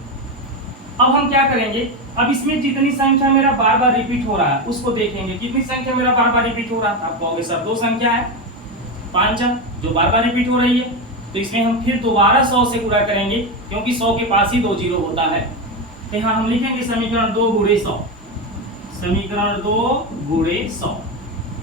अब हम क्या करेंगे, अब इसमें जितनी संख्या मेरा बार बार रिपीट हो रहा है उसको देखेंगे, कितनी संख्या मेरा बार बार रिपीट हो रहा है। आप कहोगे सर 2 संख्या है 5 4 जो बार बार रिपीट हो रही है, तो इसमें हम फिर दोबारा 100 से गुणा करेंगे, क्योंकि 100 के पास ही 2 0 होता है। तो यहाँ हम लिखेंगे समीकरण 2 गुणे 100, समीकरण 2 गुणे 100।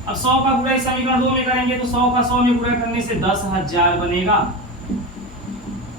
अब 100 का गुणा इस समीकरण 2 में करेंगे तो 100 का 100 में गुणा करने से 10,000 बनेगा,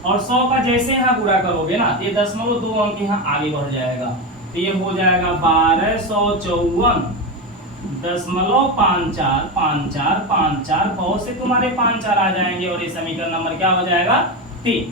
और 100 का जैसे यहाँ गुणा करोगे ना ये 0.2 अंक यहाँ आगे बढ़ जाएगा, तो ये हो जाएगा 1254.5454 बहुत से तुम्हारे 5 4 आ जाएंगे और ये समीकरण नंबर क्या हो जाएगा 3।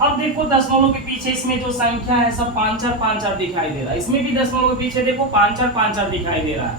अब देखो दशमलव के पीछे इसमें जो संख्या है सब 5 4 5 4 दिखाई दे रहा है, इसमें भी दशमलव के पीछे देखो 5 4 5 4 दिखाई दे रहा है,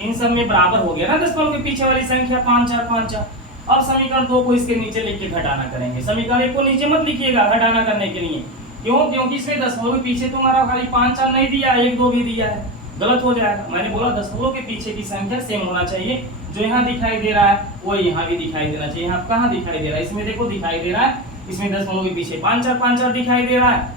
इन सब में बराबर हो गया ना दशमलव के पीछे वाली संख्या 5 4 5 4। अब समीकरण 2 को इसके नीचे लिख के घटाना करेंगे, समीकरण 1 को नीचे मत लिखिएगा घटाना करने के लिए, क्यों? क्योंकि इसमें दशमलव के पीछे तुम्हारा खाली 5 4 नहीं दिया, 1 2 भी दिया है, गलत हो जाएगा। मैंने बोला दशमलव के पीछे की संख्या सेम होना चाहिए, जो यहाँ दिखाई दे रहा है वो यहाँ भी दिखाई देना चाहिए। यहाँ कहाँ दिखाई दे रहा है? इसमें देखो दिखाई दे रहा है, इसमें दशमलव के पीछे 5 4 5 4 दिखाई दे रहा है,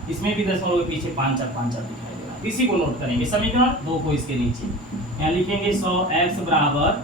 इसमें भी दशमलव के पीछे 5 4 5 4 दिखाई दे रहा है। इसी को नोट करेंगे, समीकरण 2 को इसके नीचे यहाँ लिखेंगे 100x बराबर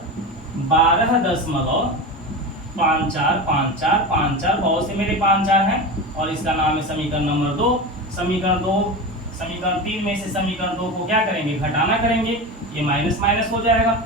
12.545454 बहुत से मेरे 5 4 हैं और इसका नाम है समीकरण नंबर 2। समीकरण 3 में से समीकरण 2 को क्या करेंगे? घटाना करेंगे, ये माइनस माइनस हो जाएगा।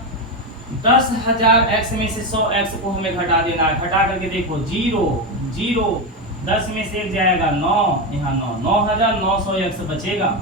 10,000 x में से 100 x को हमें घटा देना है, घटा करके देखो 0 0 10 में से 1 जाएगा 9, यहाँ 9 9,900 x बचेगा,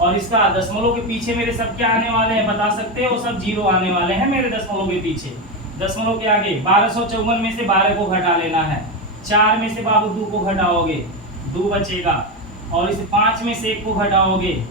और इसका दशमलव के पीछे मेरे सब क्या आने वाले हैं बता सकते हो? सब 0 आने वाले हैं मेरे दशमलव के पीछे। दशमलव के आगे 1254 में से 12 को घटा लेना है, 4 में से बाबू 2 को घटाओगे 2 बचेगा, और इस 5 में से 1 को घटाओगे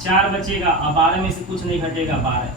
4 बचेगा, और 12 में से कुछ नहीं घटेगा 12,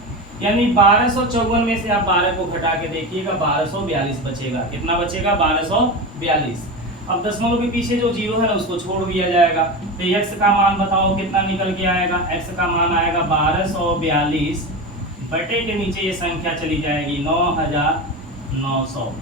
यानी 1254 में से आप 12 को घटा के देखिएगा 1242 बचेगा। कितना बचेगा? 1242। अब दशमलव के पीछे जो 0 है ना उसको छोड़ दिया जाएगा, तो x का मान बताओ कितना निकल के आएगा? x का मान आएगा 1242 बटे के नीचे ये संख्या चली जाएगी 9,900।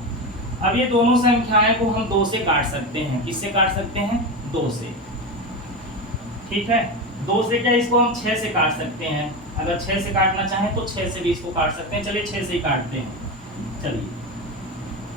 अब ये दोनों संख्याएं को हम 2 से काट सकते हैं। किससे काट सकते हैं? 2 से। ठीक है, 2 से क्या इसको हम 6 से काट सकते हैं। अगर 6 से काटना चाहें तो 6 से भी इसको काट सकते हैं। चलिए 6 से ही काटते हैं। चलिए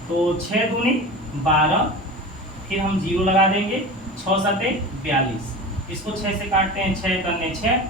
तो 6 दूनी 12, फिर हम 0 लगा देंगे, 6 7 42। इसको 6 से काटते हैं, 6 करने 6,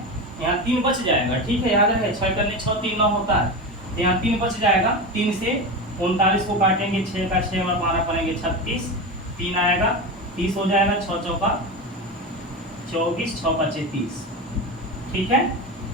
यहाँ 3 बच जाएगा। ठीक है, याद रहे 6 करने 6 3 9 होता है, तो यहाँ 3 बच जाएगा। 3 से 39 को काटेंगे, 6 का 6 और 12 पड़ेंगे 36, 3 आएगा 30 हो जाएगा, 6 चौका 24, 6 बचे 30। ठीक है,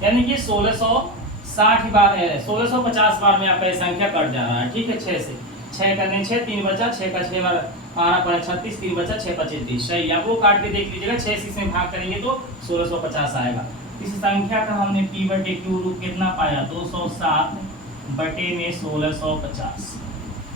यानी कि 1660 बार है, 1650 बार में आपका ये संख्या कट जा रहा है। ठीक है, 6 से 6 करने 6, 3 बचा, 6 का 6 बार 12 पड़ा 36, 3 बचा 6 25 30। सही, आप वो काट के देख लीजिएगा। 6 से इसमें भाग करेंगे तो 1650 आएगा। इस संख्या का हमने p बटे q रूप कितना पाया? 207 बटे में 1650।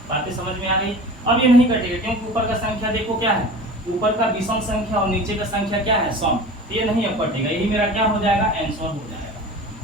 बातें समझ में आ गई? अब ये नहीं कटेगा क्योंकि ऊपर का संख्या देखो क्या है, ऊपर का विषम संख्या और नीचे का संख्या क्या है? सम। ये नहीं अब कटेगा, यही मेरा क्या हो जाएगा? आंसर हो जाएगा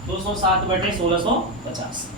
207 बटे 1650।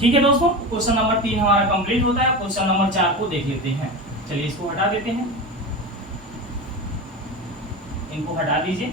ठीक है दोस्तों, क्वेश्चन नंबर 3 हमारा कंप्लीट होता है। क्वेश्चन नंबर 4 को देख लेते हैं। चलिए इसको हटा देते हैं, इनको हटा दीजिए।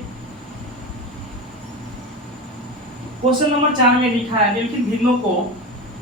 क्वेश्चन नंबर 4 में लिखा है निम्नलिखित भिन्नों को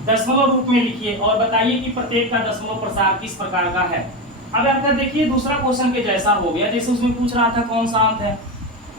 दशमलव रूप में लिखिए और बताइए कि प्रत्येक का दशमलव प्रसार किस प्रकार का है। अब आपका देखिए दूसरा क्वेश्चन के जैसा हो गया, जैसे उसमें पूछ रहा था कौन शांत है,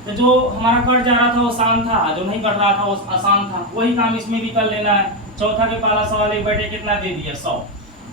तो जो हमारा कट जा रहा था वो शांत था, जो नहीं कट रहा था वो अशांत था। वही काम इसमें भी कर लेना है। चौथा के पहला सवाल 1 बटे कितना दे दिया? 100।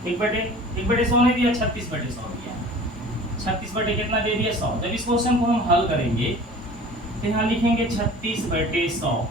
1 बटे 100 नहीं दिया, 36 बटे 100 दिया। 36 बटे कितना दे दिया? 100। जब इस क्वेश्चन को हम हल करेंगे तो यहाँ लिखेंगे 36 बटे 100,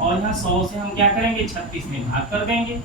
और यहाँ 100 से हम क्या करेंगे? 36 में भाग कर देंगे।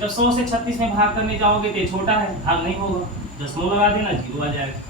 जब 100 से 36 में भाग करने जाओगे तो ये छोटा है, भाग नहीं होगा, दशमलव लगा देना 0 आ जाएगा।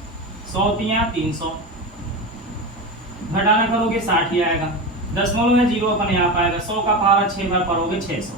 100 3 300, घटाना करोगे 60 ही आएगा। दशमलव है 0 अपने आप आएगा। 100 का पारा 6 बार पढ़ोगे 600,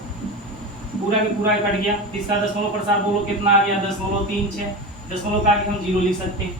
पूरा के पूरा कट गया। इसका दशमलव प्रसार बोलो कितना आ गया? 0.36। दशमलव का आगे हम 0 लिख सकते हैं,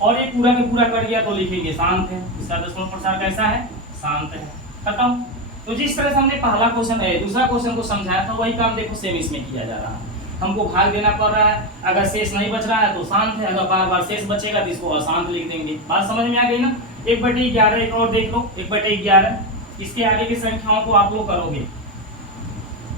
और ये पूरा के पूरा कट गया तो लिखेंगे शांत है। इसका दशमलव प्रसार कैसा है? शांत है। खत्म। तो जिस तरह से हमने पहला क्वेश्चन है दूसरा क्वेश्चन को समझाया था, वही काम देखो सेम इसमें किया जा रहा है। हमको भाग देना पड़ रहा है, अगर शेष नहीं बच रहा है तो शांत है, अगर बार बार शेष बचेगा तो इसको अशांत लिख देंगे। बात समझ में आ गई ना? 1 बटे 11 एक और देख लो, 1 बटे 11 इसके आगे की संख्याओं को आप लोग करोगे।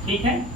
ठीक है,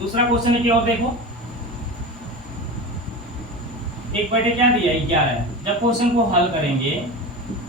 दूसरा क्वेश्चन है कि और देखो 1 बटे क्या दिया? 11। जब क्वेश्चन को हल करेंगे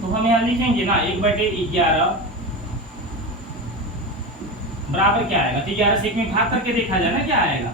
तो हम यहाँ लिखेंगे ना 1 बटे 11 बराबर क्या आएगा, 11 से 1 में भाग करके देखा जाए ना क्या आएगा।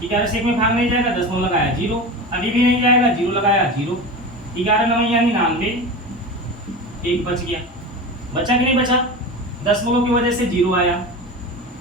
11 से 1 में भाग नहीं जाएगा, दशमलव लगाया 0, अभी भी नहीं जाएगा, 0 लगाया 0, 11 9 यानी 99, 1 बच गया, बचा कि नहीं बचा, दशमलव की वजह से 0 आया,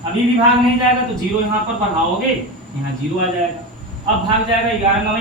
अभी भी भाग नहीं जाएगा तो 0 यहाँ पर बढ़ाओगे, यहाँ 0 आ जाएगा, अब भाग जाएगा 11 9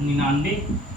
99,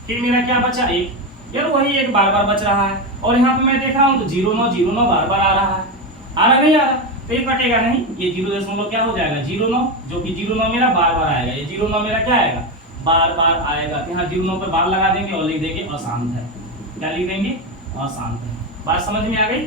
फिर मेरा क्या बचा 1, यार वही 1 बार बार बच रहा है, और यहाँ पे मैं देख रहा हूँ तो 0 9 0 9 बार बार आ रहा है, आ रहा नहीं आ रहा, तो ये कटेगा नहीं, ये 0 दशमलव क्या हो जाएगा 0 9, जो कि 0 9 मेरा बार बार आएगा, ये 0 9 मेरा क्या आएगा बार बार आएगा, तो यहाँ 0 9 पर बार लगा देंगे और लिख देंगे अशांत है, क्या लिख देंगे अशांत है। बात समझ में आ गई।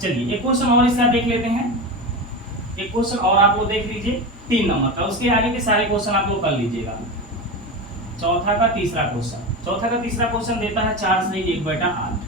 चलिए एक क्वेश्चन और इसका देख लेते हैं, एक क्वेश्चन और आप लोग देख लीजिए 3 नंबर का, उसके आगे के सारे क्वेश्चन आप लोग कर लीजिएगा। चौथा का तीसरा क्वेश्चन देता है 4 सही 1/8,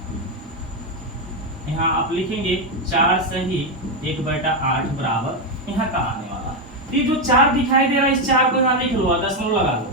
यहाँ आप लिखेंगे 4 सही 1/8 बराबर यहाँ का आने वाला, ये जो 4 दिखाई दे रहा है इस 4 को यहाँ लिख लो, दशमलव लगा दो,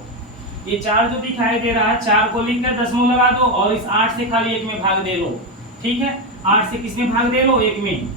ये 4 जो दिखाई दे रहा है 4 को लिखकर दशमलव लगा दो और इस 8 से खाली 1 में भाग दे लो, ठीक है, 8 से किस में भाग दे लो 1 में,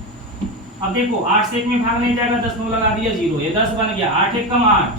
अब देखो 8 से 1 में भाग नहीं जाएगा, दशमलव लगा दिया 0, ये 10 बन गया, 8 1 कम 8,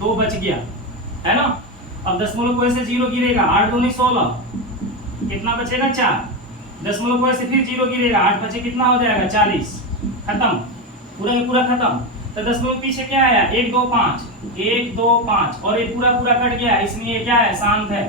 2 बच गया है ना, अब दशमलव को ऐसे 0 गिरेगा, 8 दूनी 16, कितना बचेगा 4, दशमलव को ऐसे फिर 0 गिरेगा, 8 बचे कितना हो जाएगा 40, खत्म, पूरा का पूरा खत्म, तो दशमलव पीछे क्या आया 1 2 5, 1 2 5 और ये पूरा पूरा कट गया, इसलिए क्या है शांत है,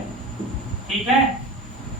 ठीक है,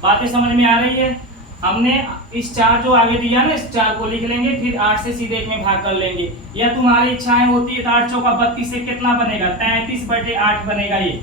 बातें समझ में आ रही है। हमने इस 4 जो आगे दिया ना इस 4 को लिख लेंगे, फिर 8 से सीधे 1 में भाग कर लेंगे, या तुम्हारी इच्छाएं होती है तो 8 चौका 32 से कितना बनेगा 33/8 बनेगा, ये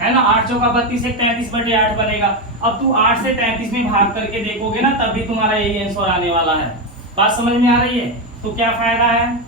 है ना, 8 चौका 32 से 33/8 बनेगा। अब तू 8 से 33 में भाग करके देखोगे ना तब भी तुम्हारा यही आंसर आने वाला है, बात समझ में आ रही है। तो क्या फायदा है,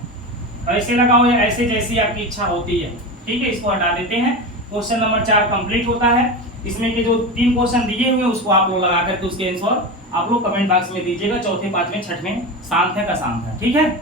ऐसे लगाओ या ऐसे, जैसी आपकी इच्छा होती है, ठीक है, इसको हटा देते हैं। क्वेश्चन नंबर 4 कंप्लीट होता है, इसमें के जो 3 क्वेश्चन दिए हुए उसको आप लोग लगा करके उसके आंसर आप लोग कमेंट बॉक्स में दीजिएगा, चौथे पांचवें छठवें शांत है का शांत है, ठीक है।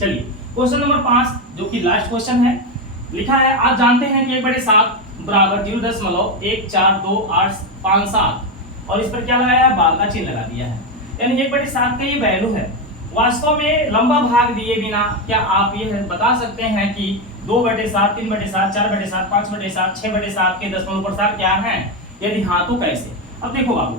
चलिए क्वेश्चन नंबर 5 जो कि लास्ट क्वेश्चन है, लिखा है आप जानते हैं कि 1/7 बराबर 0.142857 और इस पर क्या लगाया है बार का चिन्ह लगा दिया है, यानी 1/7 का ये वैल्यू है। वास्तव में लंबा भाग दिए बिना क्या आप ये बता सकते हैं कि 2/7 3/7 4/7 5/7 6/7 के दशमलव प्रसार क्या है, यदि हाँ तो कैसे। अब देखो बाबू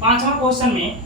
5वां क्वेश्चन में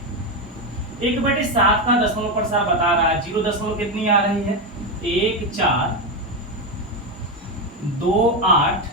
1/7 का दशमलव प्रसार बता रहा है, 0 दशमलव कितनी आ रही है 1 4 2 8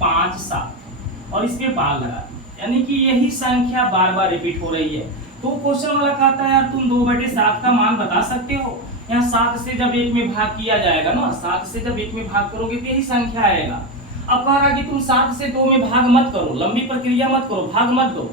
5 7 और इसमें बार लगा, यानी कि यही संख्या बार बार रिपीट हो रही है। तो क्वेश्चन वाला कहता है यार तुम 2/7 का मान बता सकते हो, यहाँ 7 से जब 1 में भाग किया जाएगा ना, 7 से जब 1 में भाग करोगे तो यही संख्या आएगा। अब कह रहा कि तुम 7 से 2 में भाग मत करो, लंबी प्रक्रिया मत करो, भाग मत दो,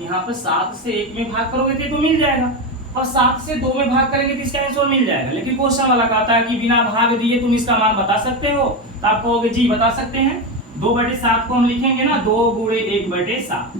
यहाँ पर 7 से 1 में भाग करोगे तो मिल जाएगा, और 7 से 2 में भाग करेंगे तो इसका आंसर मिल जाएगा। लेकिन क्वेश्चन वाला कहता है कि बिना भाग दिए तुम इसका मान बता सकते हो, तो आप कहोगे जी बता सकते हैं। 2/7 को हम लिखेंगे ना 2 गुणे 1/7,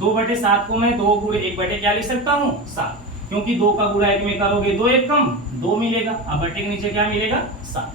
2/7 को मैं 2 गुणे 1 क्या लिख सकता हूँ 7, क्योंकि 2 का गुणा 1 में करोगे 2 1 कम 2 मिलेगा, अब बटे के नीचे क्या मिलेगा 7।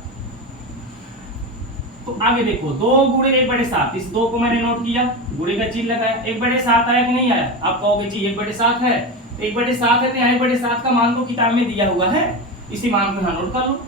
तो आगे देखो 2 गुणे 1/7, इस 2 को मैंने नोट किया, गुणे का चिन्ह लगाया, 1/7 आया कि नहीं आया, आप कहोगे जी 1/7 है, 1/7 है तो यहाँ 1/7 का मान तो किताब में दिया हुआ है, इसी मान को यहाँ नोट कर लो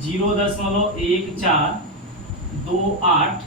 0.1428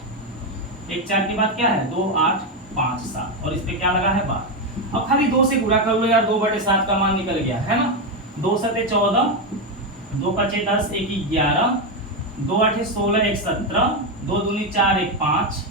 1 4 के बाद क्या है 2 8 5 7 और इस पे क्या लगा है बार। अब खाली 2 से गुणा कर लो यार, 2/7 का मान निकल गया है ना, 2 7 14 2 5 10 1 11 2 8 16 1 17 2 दूनी 4 1 5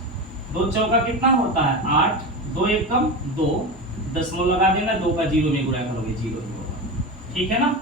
2 चौका कितना होता है 8 2 1 कम 2 दशमलव लगा देना, 2 का 0 में गुणा करोगे 0 होगा, ठीक है ना।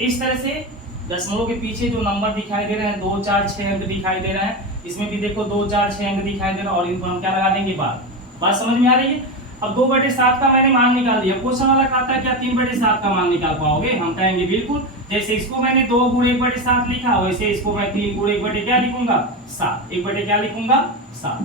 इस तरह से दशमलव के पीछे जो नंबर दिखाई दे रहे हैं 2 4 6 अंक दिखाई दे रहे हैं, इसमें भी देखो 2 4 6 अंक दिखाई दे रहा है और इनको हम क्या लगा देंगे बार। बात समझ में आ रही है। अब 2/7 का मैंने मान निकाल दिया, क्वेश्चन वाला कहता है क्या 3/7 का मान निकाल पाओगे, हम कहेंगे बिल्कुल, जैसे इसको मैंने 2 गुणे 1/7 लिखा वैसे इसको मैं 3 गुणे 1 क्या लिखूंगा 7, 1 क्या लिखूंगा 7।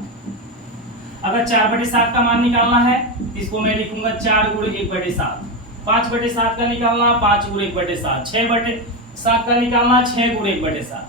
अगर 4/7 का मान निकालना है इसको मैं लिखूंगा 4 गुणे 1/7, 5/7 का निकालना 5 गुणे 1/7, 6/7 का निकालना 6 गुणे 1/7,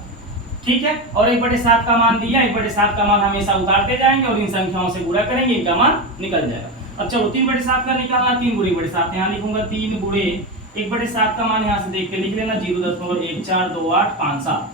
ठीक है। और 1/7 का मान दिया, 1/7 का मान हमेशा उतारते जाएंगे और इन संख्याओं से गुणा करेंगे, इनका मान निकल जाएगा। अब चलो 3/7 का निकालना 3 गुणे 1/7, यहाँ लिखूंगा 3 गुणे 1/7 का मान यहाँ से देख के लिख लेना 0.142857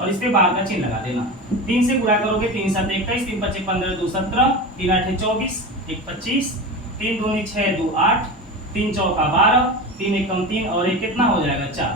और इस पे बार का चिन्ह लगा देना। 3 से गुणा करोगे 3 7 21, 3 5 15 2 17, 3 8 24, 1 25, 3 2 6 2 8, 3 चौका 12, 3 एकम 3 और 1 कितना हो जाएगा 4।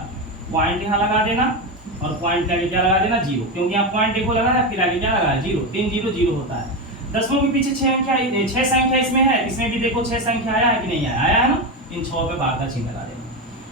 पॉइंट यहाँ लगा देना और पॉइंट के आगे क्या लगा देना 0, क्योंकि यहाँ पॉइंट देखो लगा है, फिर आगे क्या लगा है 0, 3 0 0 होता है। दशमों के पीछे 6 संख्या इसमें है, इसमें भी देखो 6 संख्या आया है कि नहीं आया, आया है ना, इन 6 पे बार का चिन्ह लगा देना।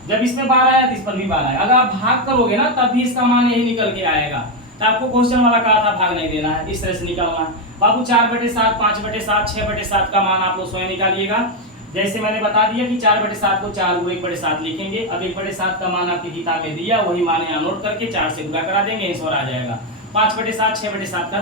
जब इसमें 12 आया तो इस पर भी 12 आएगा। अगर आप भाग करोगे ना तब भी इसका मान यही निकल के आएगा। तो आपको क्वेश्चन वाला कहा था भाग नहीं देना है, इस तरह से निकालना है। बाबू 4/7, 5/7, 6/7 का मान आप लोग स्वयं निकालिएगा। जैसे मैंने बता दिया कि 4/7 को 4 × 1/7 लिखेंगे। अब 1/7 का मान आपकी किताब में दिया, वही मान यहाँ नोट करके 4 से गुणा करा देंगे, आंसर आ जाएगा। 5/7, 6/7 का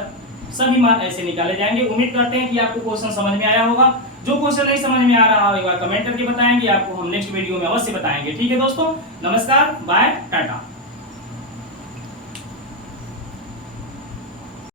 सभी मान ऐसे निकाले जाएंगे। उम्मीद करते हैं कि आपको क्वेश्चन समझ में आया होगा। जो क्वेश्चन नहीं समझ में आ रहा हो एक बार कमेंट करके बताएंगे, आपको हम नेक्स्ट वीडियो में अवश्य बताएंगे। ठीक है दोस्तों, नमस्कार, बाय, टाटा।